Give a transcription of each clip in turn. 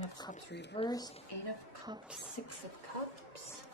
Queen of Cups reversed, 8 of Cups, 6 of Cups,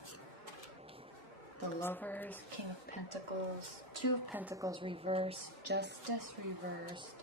the Lovers, King of Pentacles, 2 of Pentacles reversed, Justice reversed,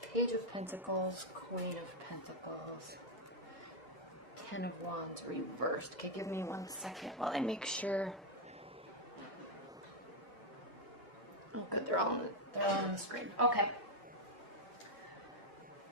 Page of Pentacles, Queen of Pentacles, 10 of Wands reversed. Okay, give me 1 second while I make sure. Oh, good, they're all on the screen. Okay.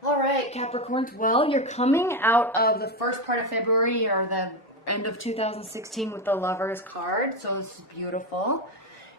All right, Capricorns. Well, you're coming out of the first part of February or the end of 2016 with the Lovers card, so this is beautiful.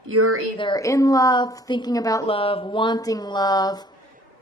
You're either in love, thinking about love, wanting love,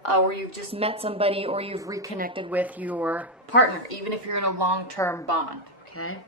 or you've just met somebody, or you've reconnected with your partner, even if you're in a long-term bond, okay?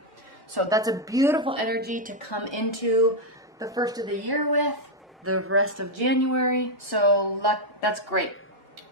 So that's a beautiful energy to come into the first of the year with, the rest of January. So that's great.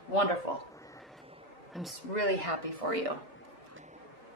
Wonderful. I'm really happy for you.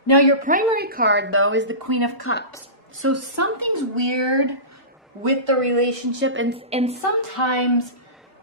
Now your primary card though is the Queen of Cups. So something's weird with the relationship, and sometimes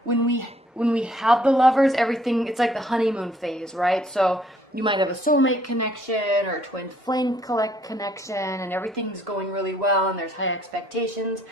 when we have the Lovers, everything, it's like the honeymoon phase, right? So you might have a soulmate connection or a twin flame connection, and everything's going really well and there's high expectations.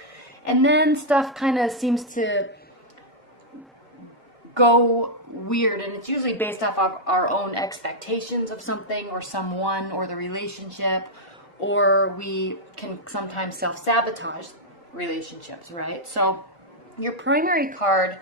And then stuff kind of seems to go weird, and it's usually based off of our own expectations of something or someone or the relationship, or we can sometimes self-sabotage relationships, right? So your primary card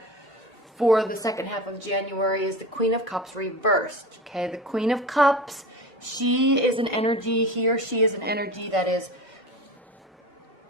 for the second half of January is the Queen of Cups reversed, okay? The Queen of Cups, she is an energy, he or she is an energy that is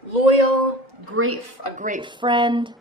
loyal, a great friend,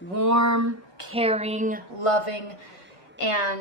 warm, caring, loving, and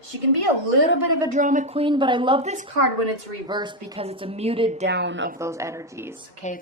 she can be a little bit of a drama queen, but I love this card when it's reversed because it's a muted down of those energies, okay?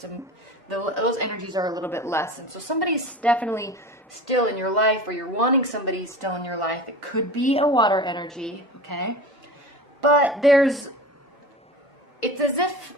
Those energies are a little bit less, and so somebody's definitely still in your life, or you're wanting somebody still in your life. It could be a water energy, okay? But it's as if,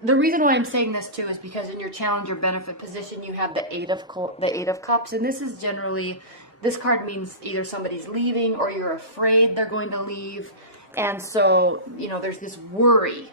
the reason why I'm saying this too is because in your challenge or benefit position, you have the Eight of Cups, and this is generally, this card means either somebody's leaving or you're afraid they're going to leave, and so, you know, there's this worry.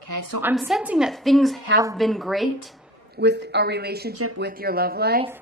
Okay, so I'm sensing that things have been great with a relationship, with your love life,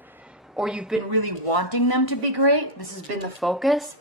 or you've been really wanting them to be great. This has been the focus,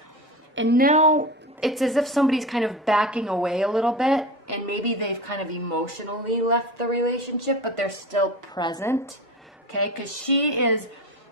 and now it's as if somebody's kind of backing away a little bit, and maybe they've kind of emotionally left the relationship, but they're still present, okay? Because she is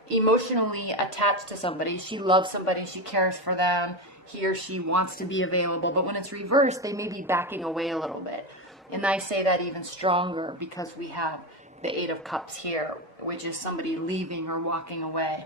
emotionally attached to somebody. She loves somebody. She cares for them. He or she wants to be available. But when it's reversed, they may be backing away a little bit. And I say that even stronger because we have the Eight of Cups here, which is somebody leaving or walking away.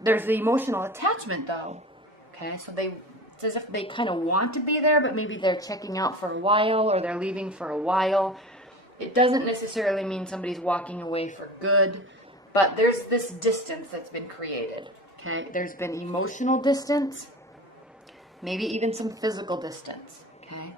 There's the emotional attachment though, okay? So it's as if they kind of want to be there, but maybe they're checking out for a while or they're leaving for a while. It doesn't necessarily mean somebody's walking away for good, but there's this distance that's been created, okay? There's been emotional distance, maybe even some physical distance, okay?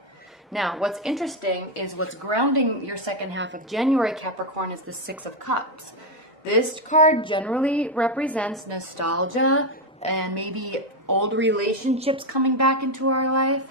Now, what's interesting is what's grounding your second half of January, Capricorn, is the Six of Cups. This card generally represents nostalgia and maybe old relationships coming back into our life.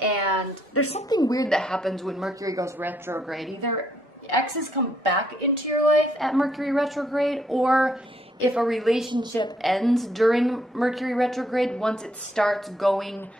And there's something weird that happens when Mercury goes retrograde. Either exes come back into your life at Mercury retrograde, or if a relationship ends during Mercury retrograde, once it starts going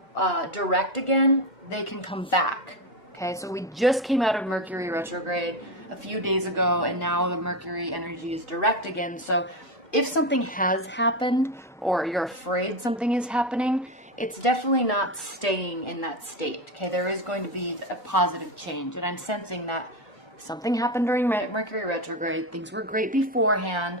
direct again, they can come back. Okay, so we just came out of Mercury retrograde a few days ago, and now the Mercury energy is direct again. So if something has happened, or you're afraid something is happening, it's definitely not staying in that state. Okay, there is going to be a positive change, and I'm sensing that something happened during Mercury retrograde. Things were great beforehand,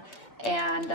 and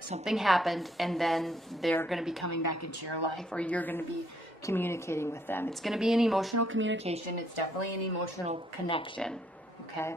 something happened, and then they're going to be coming back into your life, or you're going to be communicating with them. It's going to be an emotional communication. It's definitely an emotional connection, okay?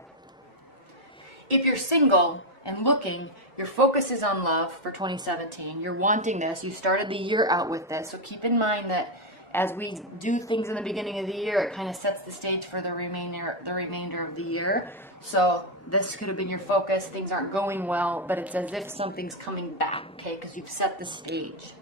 If you're single and looking, your focus is on love for 2017. You're wanting this. You started the year out with this, so keep in mind that as we do things in the beginning of the year, it kind of sets the stage for the remainder of the year. So this could have been your focus. Things aren't going well, but it's as if something's coming back, okay? Because you've set the stage,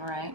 all right?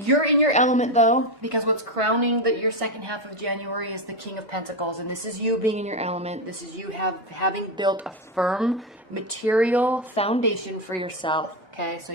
You're in your element though, because what's crowning your second half of January is the King of Pentacles, and this is you being in your element. This is you having built a firm material foundation for yourself. Okay, so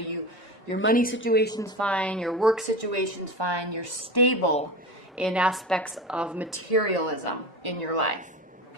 your money situation's fine, your work situation's fine, you're stable in aspects of materialism in your life.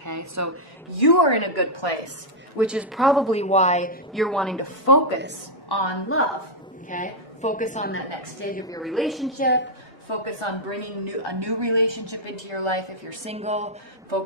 Okay, so you are in a good place, which is probably why you're wanting to focus on love. Okay. Focus on that next stage of your relationship. Focus on bringing a new relationship into your life if you're single.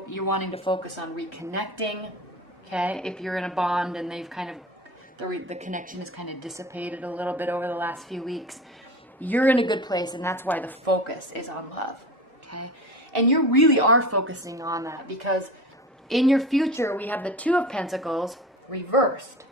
You're wanting to focus on reconnecting. Okay, if you're in a bond and they've kind of the connection has kind of dissipated a little bit over the last few weeks, you're in a good place, and that's why the focus is on love. Okay, and you really are focusing on that because in your future we have the Two of Pentacles reversed.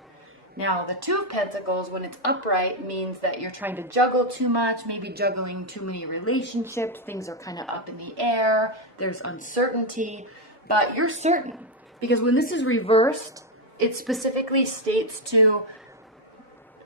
Now, the Two of Pentacles, when it's upright, means that you're trying to juggle too much, maybe juggling too many relationships. Things are kind of up in the air. There's uncertainty, but you're certain. Because when this is reversed, it specifically states to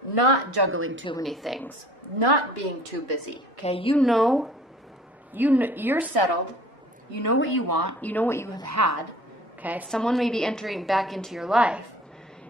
not juggling too many things, not being too busy. Okay, you're settled. You know what you want. You know what you have had. Okay, someone may be entering back into your life,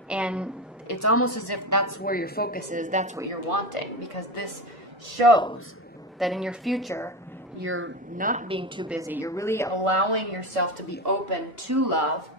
and it's almost as if that's where your focus is, that's what you're wanting, because this shows that in your future, you're not being too busy. You're really allowing yourself to be open to love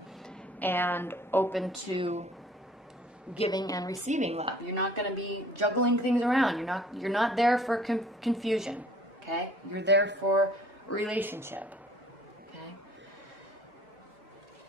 and open to giving and receiving love. You're not going to be juggling things around. You're not there for confusion, okay? You're there for relationship.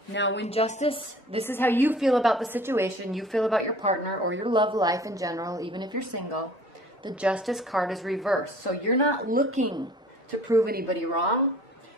Now, when justice, this is how you feel about the situation, you feel about your partner or your love life in general, even if you're single, the Justice card is reversed. So you're not looking to prove anybody wrong.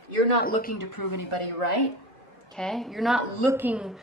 You're not looking to prove anybody right. Okay? You're not looking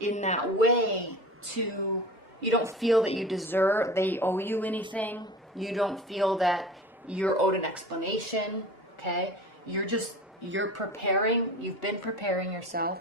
in that way you don't feel that they owe you anything. You don't feel that you're owed an explanation. Okay? You're preparing. You've been preparing yourself.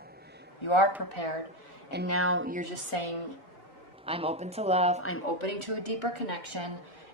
You are prepared, and now you're just saying, I'm open to love, I'm opening to a deeper connection,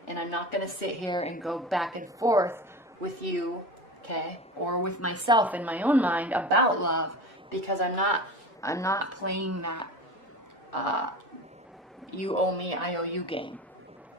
and I'm not going to sit here and go back and forth with you, okay, or with myself in my own mind about love, because I'm not playing that you owe me, I owe you game,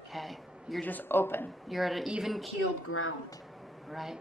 okay? You're just open. You're at an even-keeled ground, right?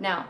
Now,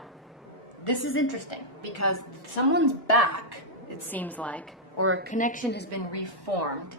this is interesting, because someone's back, it seems like, or a connection has been reformed,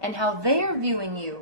and how they are viewing you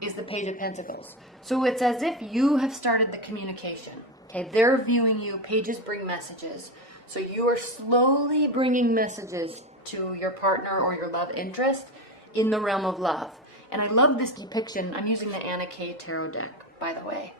is the Page of Pentacles. So it's as if you have started the communication. Okay, they're viewing you. Pages bring messages. So you are slowly bringing messages to your partner or your love interest in the realm of love. And I love this depiction. I'm using the Anna Kay Tarot deck, by the way.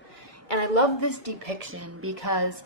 And I love this depiction because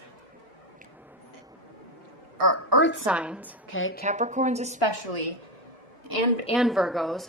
our earth signs, okay, Capricorns especially, and Virgos,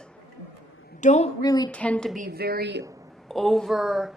don't really tend to be very overzealous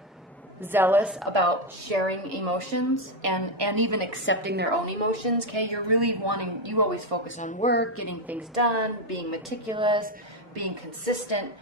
about sharing emotions and even accepting their own emotions. Okay, you always focus on work, getting things done, being meticulous, being consistent.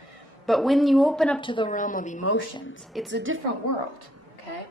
But when you open up to the realm of emotions, it's a different world. Okay,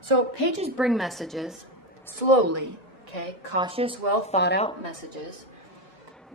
so pages bring messages slowly. Okay, cautious, well thought out messages.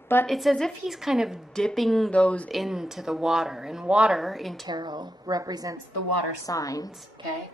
But it's as if he's kind of dipping those into the water. And water in tarot represents the water signs, okay?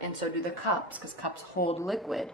And so do the cups, because cups hold liquid.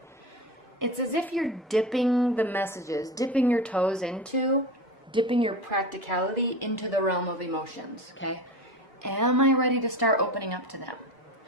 It's as if you're dipping the messages, dipping your toes into, dipping your practicality into the realm of emotions, okay? Am I ready to start opening up to them?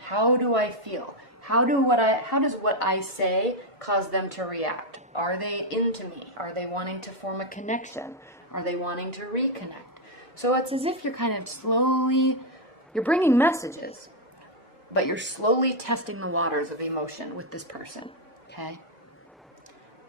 How do I feel? How does what I say cause them to react? Are they into me? Are they wanting to form a connection? Are they wanting to reconnect? So it's as if you're kind of you're bringing messages, but you're slowly testing the waters of emotion with this person, okay?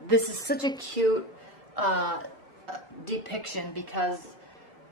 This is such a cute depiction because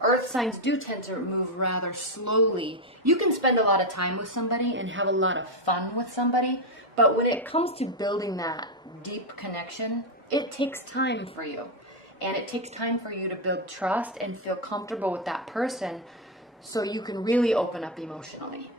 earth signs do tend to move rather slowly. You can spend a lot of time with somebody and have a lot of fun with somebody, but when it comes to building that deep connection, it takes time for you. And it takes time for you to build trust and feel comfortable with that person so you can really open up emotionally.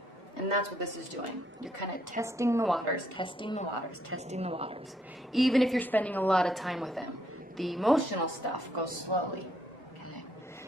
And that's what this is doing. You're kind of testing the waters, testing the waters, testing the waters. Even if you're spending a lot of time with them. The emotional stuff goes slowly. Okay.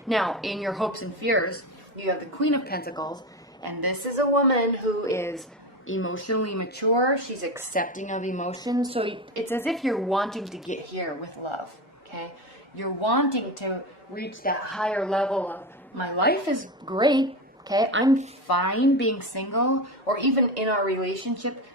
Now, in your hopes and fears, you have the Queen of Pentacles. And this is a woman who is emotionally mature. She's accepting of emotions. So it's as if you're wanting to get here with love. Okay. You're wanting to reach that higher level of, my life is great. Okay, I'm fine being single, or even in our relationship,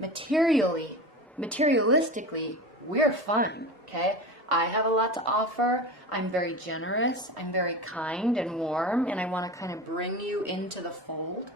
materialistically, we're fine, okay? I have a lot to offer. I'm very generous. I'm very kind and warm, and I want to kind of bring you into the fold.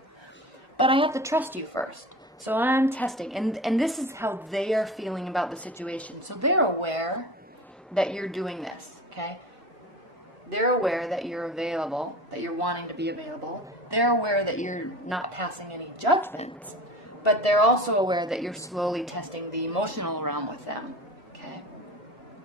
But I have to trust you first. So I'm testing, and this is how they are feeling about the situation. So they're aware that you're doing this, okay? They're aware that you're available, that you're wanting to be available. They're aware that you're not passing any judgments, but they're also aware that you're slowly testing the emotional realm with them, okay?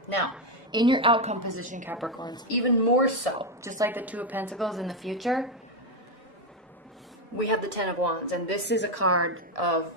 Now, in your outcome position, Capricorns, even more so, just like the Two of Pentacles in the future, we have the Ten of Wands, and this is a card of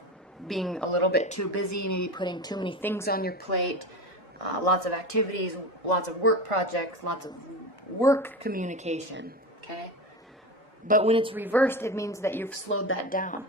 being a little bit too busy, maybe putting too many things on your plate, lots of activities, lots of work projects, lots of work communication, okay? But when it's reversed, it means that you've slowed that down.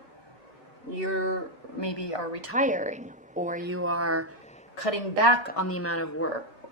You're maybe are retiring, or you are cutting back on the amount of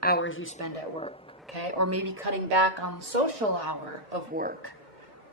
hours you spend at work, okay? Or maybe cutting back on the social hour of work.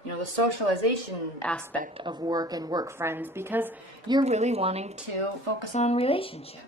You know, the socialization aspect of work and work friends, because you're really wanting to focus on relationship,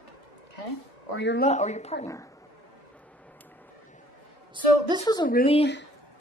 okay? Or your partner. So this was a really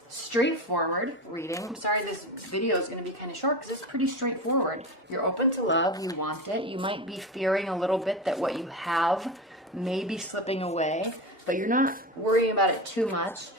straightforward reading. I'm sorry this video is going to be kind of short because it's pretty straightforward. You're open to love. You want it. You might be fearing a little bit that what you have may be slipping away, but you're not worrying about it too much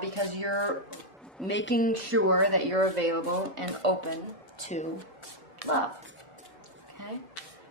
because you're making sure that you're available and open to love, okay?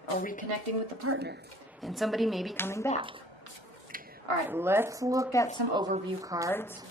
Or reconnecting with the partner. And somebody may be coming back. All right, let's look at some overview cards.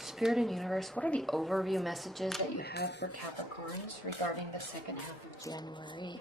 Spirit and Universe, what are the overview messages that you have for Capricorns regarding the second half of January,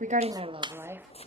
regarding their love life?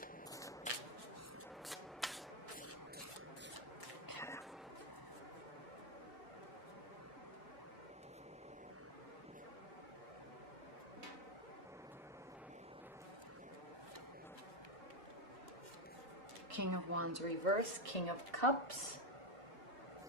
King of Wands reverse, King of Cups,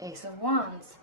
Ace of Wands.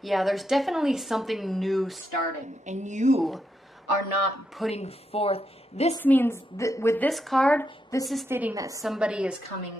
Yeah, there's definitely something new starting, and you are not putting forth. This means that with this card, this is stating that somebody is coming,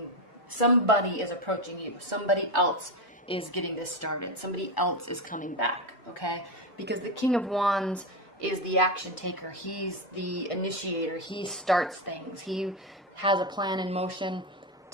somebody is approaching you, somebody else is getting this started, somebody else is coming back, okay? Because the King of Wands is the action taker. He's the initiator. He starts things. He has a plan in motion.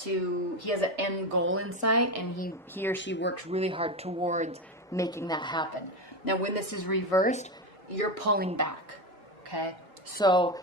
He has an end goal in sight, and he or she works really hard towards making that happen. Now, when this is reversed, you're pulling back, okay? So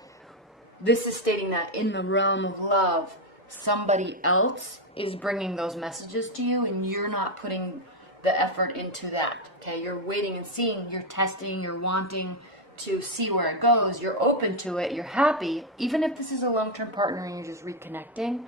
this is stating that in the realm of love, somebody else is bringing those messages to you, and you're not putting the effort into that, okay? You're waiting and seeing, you're testing, you're wanting to see where it goes, you're open to it, you're happy, even if this is a long-term partner and you're just reconnecting.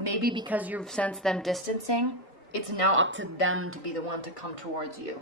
Maybe because you've sensed them distancing, it's now up to them to be the one to come towards you,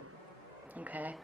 okay?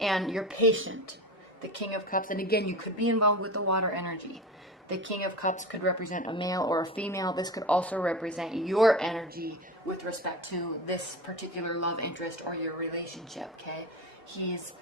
And you're patient. The King of Cups, and again, you could be involved with the water energy. The King of Cups could represent a male or a female. This could also represent your energy with respect to this particular love interest or your relationship, okay? He's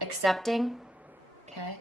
accepting, okay?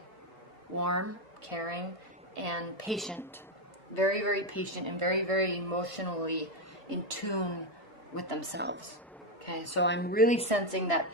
Warm, caring, and patient. Very, very patient and very, very emotionally in tune with themselves. Okay, so I'm really sensing that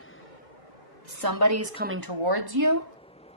somebody is coming towards you.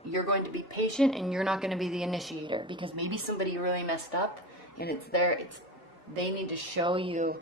You're going to be patient, and you're not going to be the initiator, because maybe somebody really messed up and they need to show you,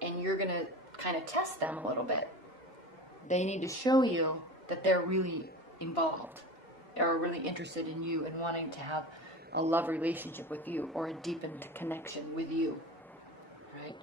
and you're going to kind of test them a little bit. They need to show you that they're really involved or really interested in you and wanting to have a love relationship with you or a deepened connection with you, right?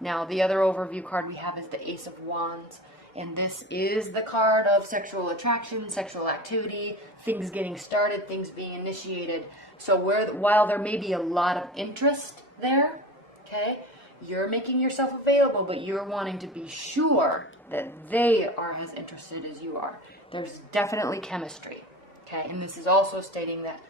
Now, the other overview card we have is the Ace of Wands, And this is the card of sexual attraction, sexual activity, things getting started, things being initiated. So while there may be a lot of interest there, okay, you're making yourself available, but you're wanting to be sure that they are as interested as you are. There's definitely chemistry, okay? And this is also stating that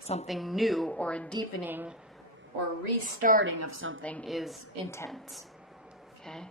something new or a deepening or restarting of something is intense, okay?